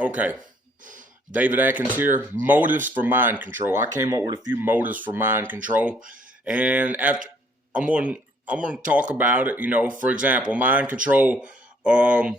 Okay, David Atkins here. Motives for mind control. I came up with a few motives for mind control, and after I'm going, I'm going to talk about it. For example, mind control. Um,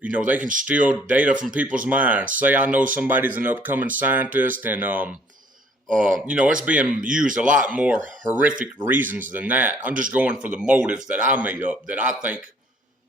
they can steal data from people's minds. Say I know somebody's an upcoming scientist, and it's being used a lot more horrific reasons than that. I'm just going for the motives that I made up that I think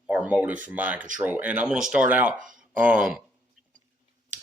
are motives for mind control, and I'm going to start out. Um,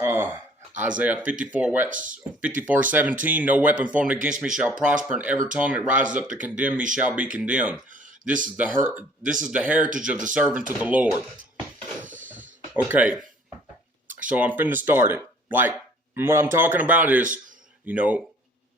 Uh, Isaiah 54:17, no weapon formed against me shall prosper, and every tongue that rises up to condemn me shall be condemned. This is the heritage of the servant of the Lord. Okay, so I'm finna start it. Like, what I'm talking about is,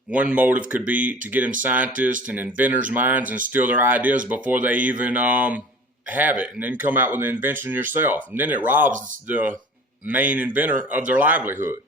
one motive could be to get in scientists and inventors' minds and steal their ideas before they even have it, and then come out with the invention yourself. And then it robs the main inventor of their livelihood.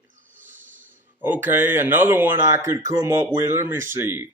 Okay, another one I could come up with. Let me see.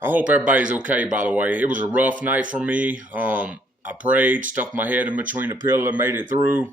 I hope everybody's okay, by the way. It was a rough night for me. I prayed, stuffed my head in between the pillow, and made it through.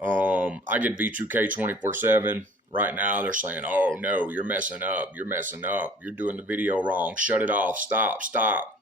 I get V2K 24/7. Right now, they're saying, oh, no, you're messing up. You're messing up. You're doing the video wrong. Shut it off. Stop.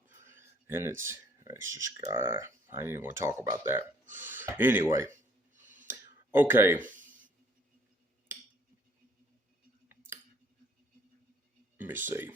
And it's just, I ain't even want to talk about that. Anyway, okay. Let me see.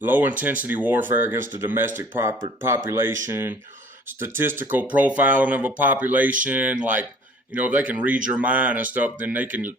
Low intensity warfare against the domestic population, statistical profiling of a population, like, they can read your mind and stuff, then they can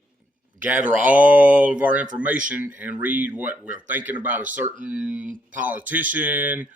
gather all of our information and read what we're thinking about a certain politician,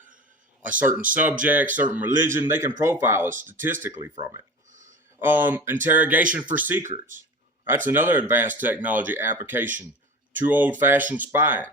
a certain subject, certain religion. They can profile us statistically from it. Interrogation for secrets. That's another advanced technology application. Too old-fashioned spying.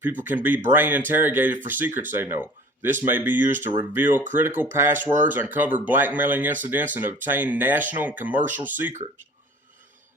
People can be brain interrogated for secrets they know. This may be used to reveal critical passwords, uncover blackmailing incidents, and obtain national and commercial secrets.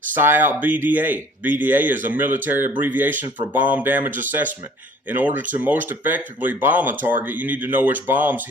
PSYOP BDA. BDA is a military abbreviation for bomb damage assessment. In order to most effectively bomb a target, you need to know which bombs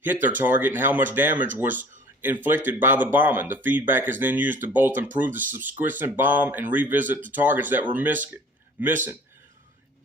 hit their target and how much damage was inflicted by the bombing. The feedback is then used to both improve the subsequent bomb and revisit the targets that were missing.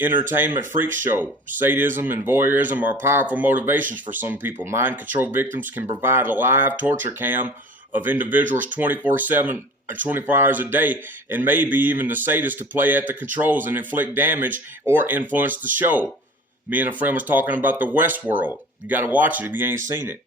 Entertainment freak show. Sadism and voyeurism are powerful motivations for some people. Mind control victims can provide a live torture cam of individuals 24/7 or 24 hours a day, and maybe even the sadist to play at the controls and inflict damage or influence the show. Me and a friend was talking about the Westworld. You got to watch it if you ain't seen it.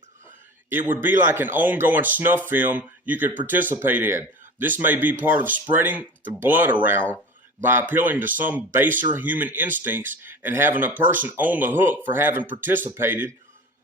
It would be like an ongoing snuff film you could participate in. This may be part of spreading the blood around by appealing to some baser human instincts and having a person on the hook for having participated,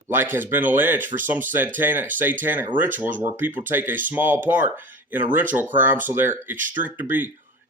like has been alleged for some satanic rituals where people take a small part in a ritual crime, so they're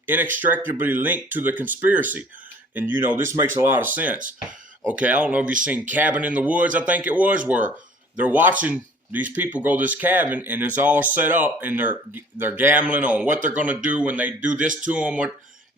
inextricably linked to the conspiracy. And, this makes a lot of sense. Okay, I don't know if you've seen Cabin in the Woods, I think it was, where they're watching these people go to this cabin and it's all set up and they're gambling on what they're going to do when they do this to them,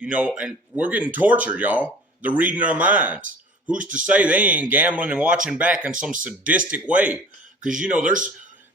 and we're getting tortured, y'all. They're reading our minds. Who's to say they ain't gambling and watching back in some sadistic way? Because,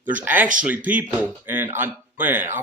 there's actually people, and I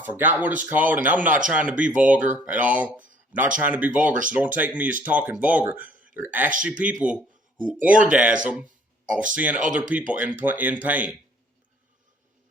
forgot what it's called, and I'm not trying to be vulgar at all. I'm not trying to be vulgar, so don't take me as talking vulgar. There are actually people who orgasm off seeing other people in pain.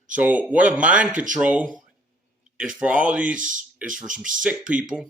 So what if mind control is for some sick people?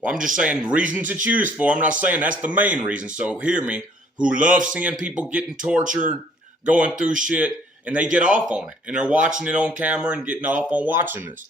Well, I'm just saying reasons it's used for. I'm not saying that's the main reason. So hear me, who love seeing people getting tortured, going through shit, and they get off on it. And they're watching it on camera and getting off on watching this.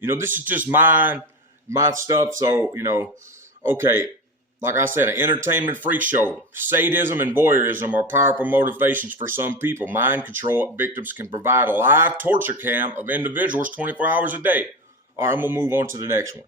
This is just my stuff. So, okay, like I said, an entertainment freak show. Sadism and voyeurism are powerful motivations for some people. Mind control victims can provide a live torture cam of individuals 24 hours a day. All right, I'm going to move on to the next one.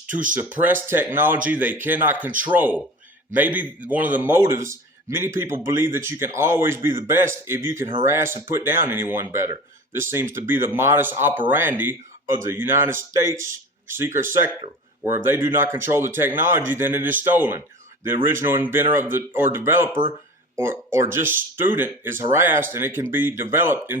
To suppress technology they cannot control. Maybe one of the motives, many people believe that you can always be the best if you can harass and put down anyone better. This seems to be the modus operandi of the United States secret sector, where if they do not control the technology, then it is stolen. The original inventor or developer or just student is harassed, and it can be developed in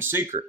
secret.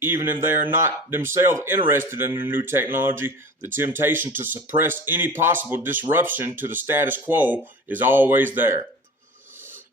Even if they are not themselves interested in the new technology, the temptation to suppress any possible disruption to the status quo is always there.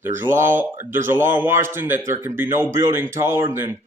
There's a law in Washington that there can be no building taller than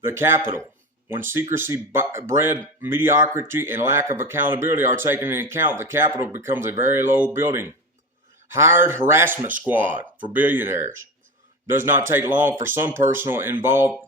the Capitol. When secrecy bred mediocrity and lack of accountability are taken into account, the Capitol becomes a very low building. Hired harassment squad for billionaires. Does not take long for some personnel involved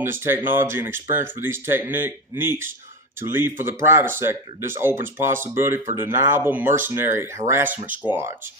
in this technology and experience with these techniques to leave for the private sector. This opens possibility for deniable mercenary harassment squads.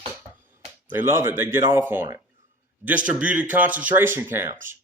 They love it. They get off on it. Distributed concentration camps.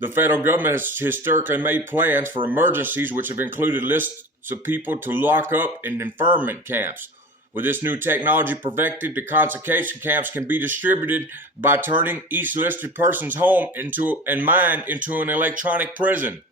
The federal government has historically made plans for emergencies which have included lists of people to lock up in internment camps. With this new technology perfected, the concentration camps can be distributed by turning each listed person's home and mind into an electronic prison.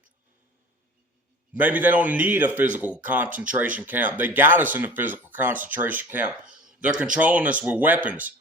Maybe they don't need a physical concentration camp. They got us in a physical concentration camp. They're controlling us with weapons.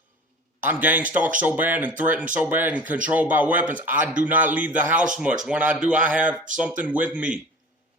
I'm gang stalked so bad and threatened so bad and controlled by weapons, I do not leave the house much. When I do, I have something with me.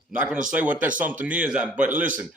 I'm not going to say what that something is, but listen,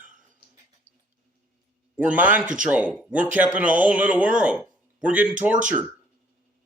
we're mind controlled. We're kept in our own little world. We're getting tortured.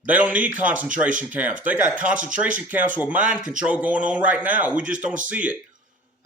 They don't need concentration camps. They got concentration camps with mind control going on right now. We just don't see it.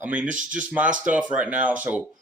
I mean, this is just my stuff right now, so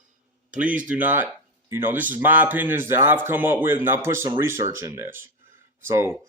please do not. This is my opinions that I've come up with, and I put some research in this. So,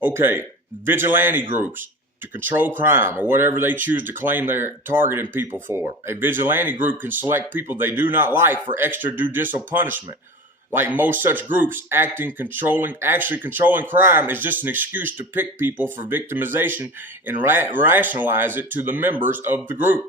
okay, vigilante groups to control crime or whatever they choose to claim they're targeting people for. A vigilante group can select people they do not like for extrajudicial punishment. Like most such groups, actually controlling crime is just an excuse to pick people for victimization and rationalize it to the members of the group.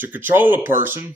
To control a person,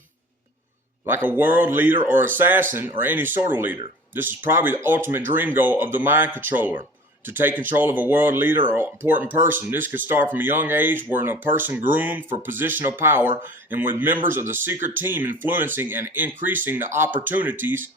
like a world leader or assassin or any sort of leader. This is probably the ultimate dream goal of the mind controller, to take control of a world leader or important person. This could start from a young age, where a person groomed for position of power and with members of the secret team influencing and increasing the opportunities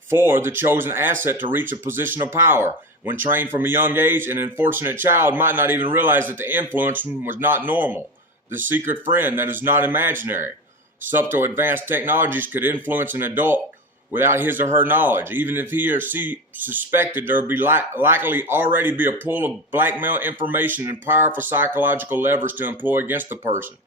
for the chosen asset to reach a position of power. When trained from a young age, an unfortunate child might not even realize that the influence was not normal. The secret friend that is not imaginary. Subtle advanced technologies could influence an adult without his or her knowledge. Even if he or she suspected, there would be likely already be a pool of blackmail information and powerful psychological levers to employ against the person.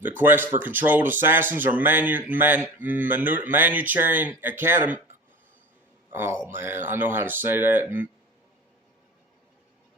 The quest for controlled assassins or Manchurian Academy. Oh man, I know how to say that.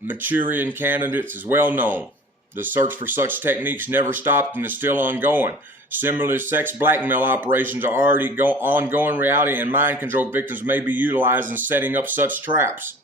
Manchurian candidates is well known. The search for such techniques never stopped and is still ongoing. Similarly, sex blackmail operations are already ongoing reality, and mind control victims may be utilized in setting up such traps.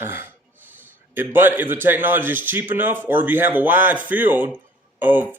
But if the technology is cheap enough, or if you have a wide field of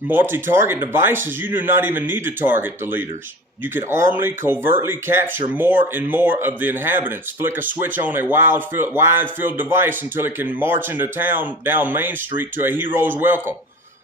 multi-target devices, you do not even need to target the leaders. You can armly, covertly capture more and more of the inhabitants. Flick a switch on a wide field device until it can march into town down Main Street to a hero's welcome.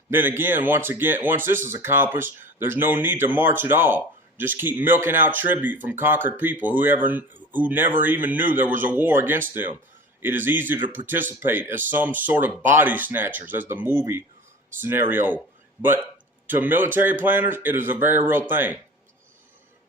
Then again, once this is accomplished, there's no need to march at all. Just keep milking out tribute from conquered people who never even knew there was a war against them. It is easy to participate as some sort of body snatchers, as the movie scenario. But to military planners, it is a very real thing.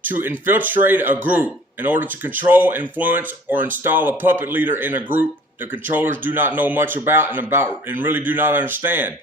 To infiltrate a group in order to control, influence, or install a puppet leader in a group the controllers do not know much about and really do not understand.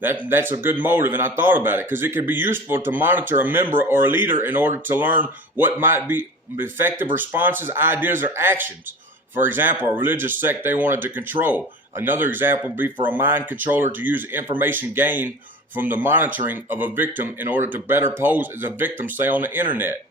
That's a good motive, and I thought about it because it could be useful to monitor a member or a leader in order to learn what might be effective responses, ideas, or actions. For example, a religious sect they wanted to control. Another example would be for a mind controller to use information gained from the monitoring of a victim in order to better pose as a victim, say on the internet.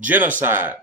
Genocide.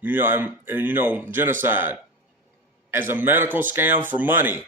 Genocide as a medical scam for money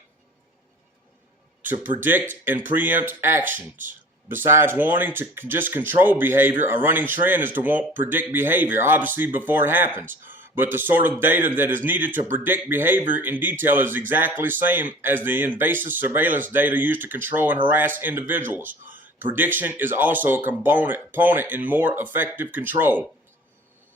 to predict and preempt actions. Besides wanting to just control behavior, a running trend is to want predict behavior, obviously before it happens. But the sort of data that is needed to predict behavior in detail is exactly the same as the invasive surveillance data used to control and harass individuals. Prediction is also a component in more effective control.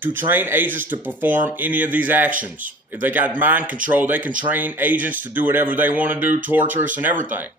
To train agents to perform any of these actions. If they got mind control, they can train agents to do whatever they want to do, torture us and everything.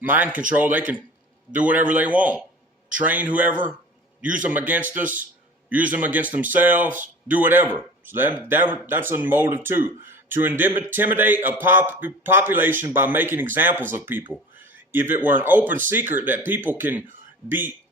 Mind control, they can do whatever they want. Train whoever, use them against us, use them against themselves, do whatever. So that's a motive too. To intimidate a population by making examples of people. If it were an open secret that people can be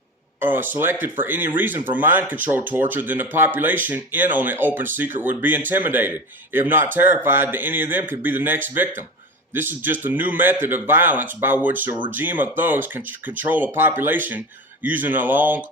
selected for any reason for mind control torture, then the population in on the open secret would be intimidated. If not terrified, that any of them could be the next victim. This is just a new method of violence by which the regime of thugs can control a population using a long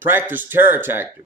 practiced terror tactic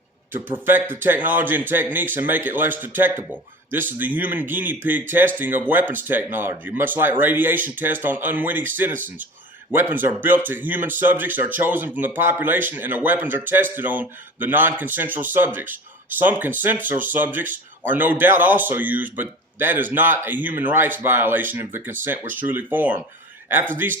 to perfect the technology and techniques and make it less detectable. This is the human guinea pig testing of weapons technology, much like radiation tests on unwitting citizens. Weapons are built to human subjects, are chosen from the population, and the weapons are tested on the non-consensual subjects. Some consensual subjects are no doubt also used, but that is not a human rights violation if the consent was truly formed. After these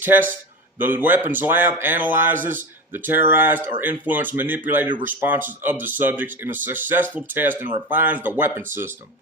tests, the weapons lab analyzes the terrorized or influenced manipulated responses of the subjects in a successful test and refines the weapon system.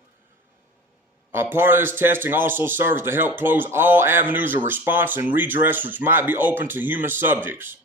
A part of this testing also serves to help close all avenues of response and redress which might be open to human subjects,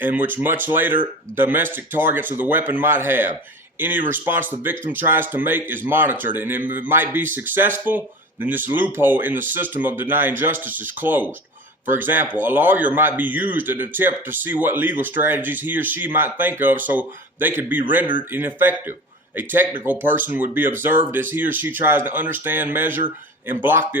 and which much later domestic targets of the weapon might have. Any response the victim tries to make is monitored, and if it might be successful, then this loophole in the system of denying justice is closed. For example, a lawyer might be used in an attempt to see what legal strategies he or she might think of so they could be rendered ineffective. A technical person would be observed as he or she tries to understand, measure, and block the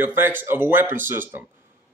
effects of a weapon system.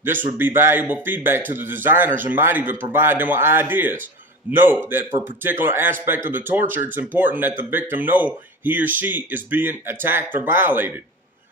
This would be valuable feedback to the designers and might even provide them with ideas. Note that for a particular aspect of the torture, it's important that the victim know he or she is being attacked or violated.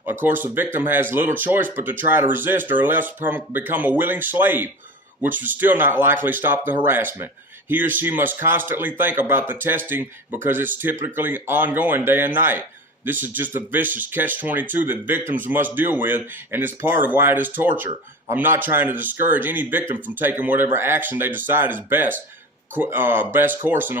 Of course, the victim has little choice but to try to resist or else become a willing slave, which would still not likely stop the harassment. He or she must constantly think about the testing because it's typically ongoing day and night. This is just a vicious catch-22 that victims must deal with, and it's part of why it is torture. I'm not trying to discourage any victim from taking whatever action they decide is best course in a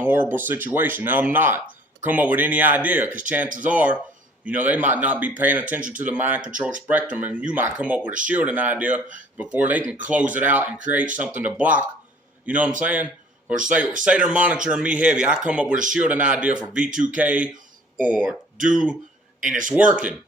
horrible situation. Now, I'm not come up with any idea because chances are, they might not be paying attention to the mind control spectrum, and you might come up with a shielding idea before they can close it out and create something to block. You know what I'm saying? Or say they're monitoring me heavy. I come up with a shielding idea for V2K or do, and it's working.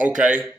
Okay.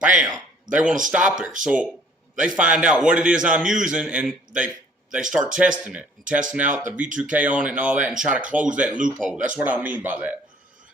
Bam. They want to stop it. So they find out what it is I'm using, and they start testing it and testing out the V2K on it and all that and try to close that loophole. That's what I mean by that.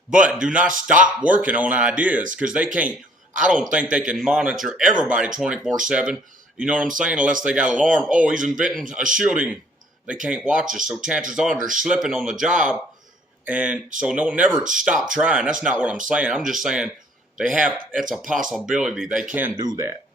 But do not stop working on ideas because I don't think they can monitor everybody 24/7. You know what I'm saying? Unless they got alarmed. Oh, he's inventing a shielding. They can't watch us. So chances are they're slipping on the job. And so don't never stop trying. That's not what I'm saying. I'm just saying it's a possibility. They can do that.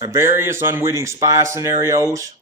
Various unwitting spy scenarios.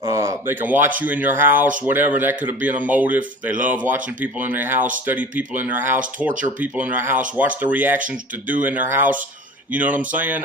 They can watch you in your house, whatever. That could have been a motive. They love watching people in their house, study people in their house, torture people in their house, watch the reactions to do in their house. You know what I'm saying?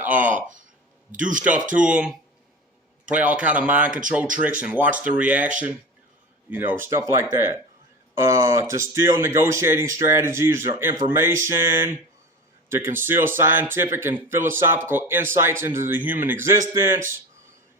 Do stuff to them, play all kind of mind control tricks and watch the reaction, stuff like that. To steal negotiating strategies or information, to conceal scientific and philosophical insights into the human existence,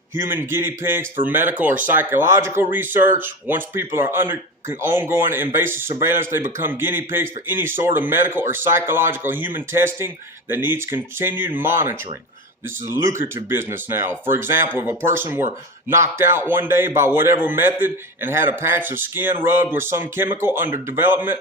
human guinea pigs for medical or psychological research. Once people are under ongoing invasive surveillance, they become guinea pigs for any sort of medical or psychological human testing that needs continued monitoring. This is a lucrative business now. For example, if a person were knocked out one day by whatever method and had a patch of skin rubbed with some chemical under development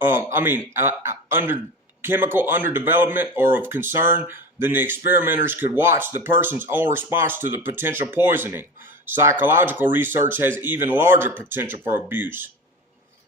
under development or of concern, then the experimenters could watch the person's own response to the potential poisoning. Psychological research has even larger potential for abuse.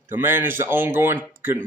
To manage the ongoing and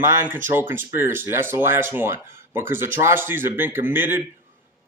mind control conspiracy. That's the last one. Because atrocities have been committed,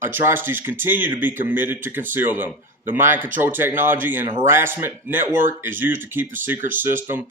atrocities continue to be committed to conceal them. The mind control technology and harassment network is used to keep the secret system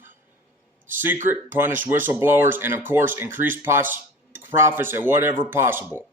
secret, punish whistleblowers, and of course, increase profits at whatever possible.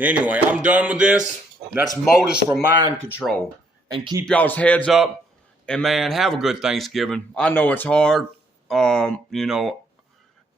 Anyway, I'm done with this. That's Modus for mind control. And keep y'all's heads up. And man, have a good Thanksgiving. I know it's hard. You know,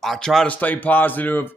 I try to stay positive.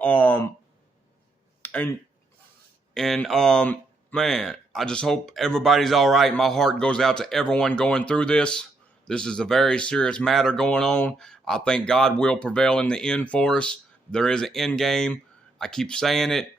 Man, I just hope everybody's all right. My heart goes out to everyone going through this. This is a very serious matter going on. I think God will prevail in the end for us. There is an end game. I keep saying it.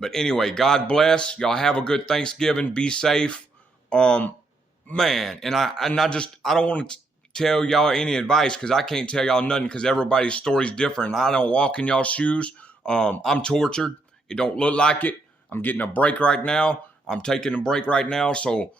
But anyway, God bless. Y'all have a good Thanksgiving. Be safe. Man, and I don't want to tell y'all any advice because I can't tell y'all nothing because everybody's story's different. I don't walk in y'all's shoes. I'm tortured. It don't look like it. I'm getting a break right now. I'm taking a break right now. So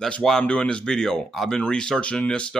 that's why I'm doing this video. I've been researching this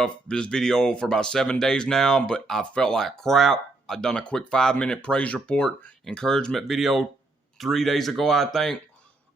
video for about 7 days now, but I felt like crap. I've done a quick 5-minute praise report, encouragement video 3 days ago, I think.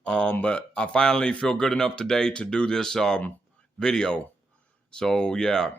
But I finally feel good enough today to do this video. So yeah.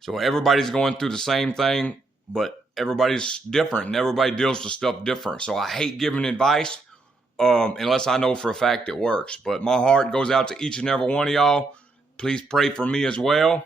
So everybody's going through the same thing, but everybody's different and everybody deals with stuff different. So I hate giving advice unless I know for a fact it works. But my heart goes out to each and every one of y'all. Please pray for me as well.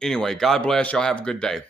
Anyway, God bless y'all. Have a good day.